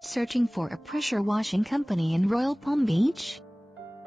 Searching for a pressure washing company in Royal Palm Beach?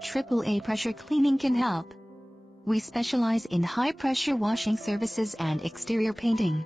AAA Pressure Cleaning can help. We specialize in high-pressure washing services and exterior painting.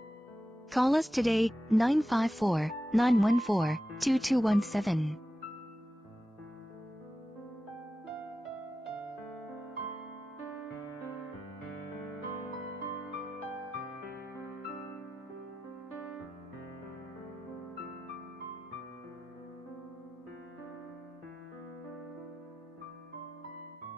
Call us today, 954-914-2217.